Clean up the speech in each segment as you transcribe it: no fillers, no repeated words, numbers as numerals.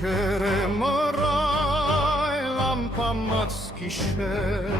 Չերը մռայլ ամպամած գիշեր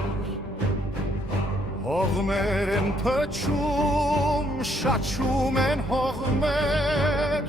Հողմեր են փչում, շաչում են հողմեր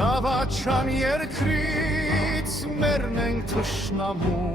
Դավաչան երկրից մերն ենք թշնամու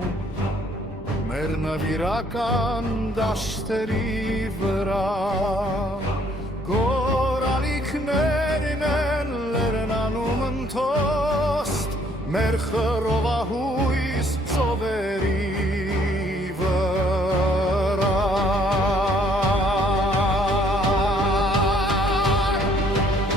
Մեր նվիրական դաշտերի վրա Գորալիքներն են լեռնանում ընթոստ Մեր խռովահույս ծովերի վրա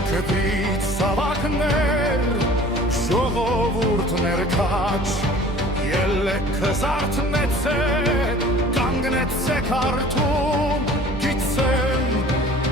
Կտրից սավակներ, ժողովուրդներ քաչ Ելեք զարթնեցեք, կանգնեցեք արդում Գիծեն,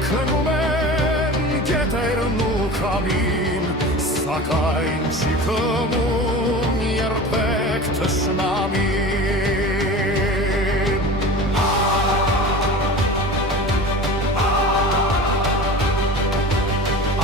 քնում են գետերն ու քամին Սակայն չի քմում երբեք թշնամին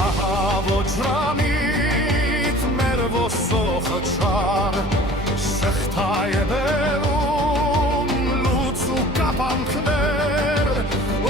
Ահա ոճրամիտ մեր ոսոխը չար Շղթա է բերում լուծ ու կապանքներ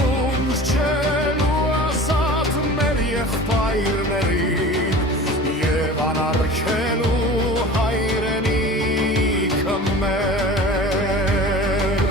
Ունջելու ասատ մեր եղբայրներին Եվ անարգելու հայրենիքը մեր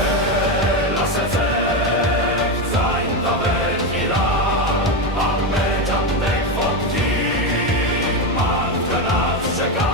Էլ ասեցեք ձայն տվեք իրար Ամեջ ամտեք ոտքին ման գնաց չկա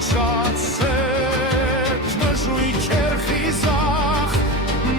Շացեք նժույքեր խիզախ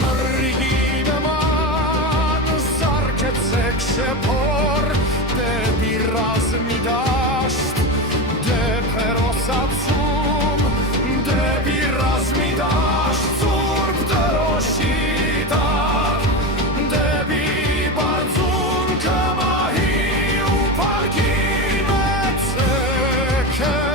Մռիգի նման սարքեցեք շեպ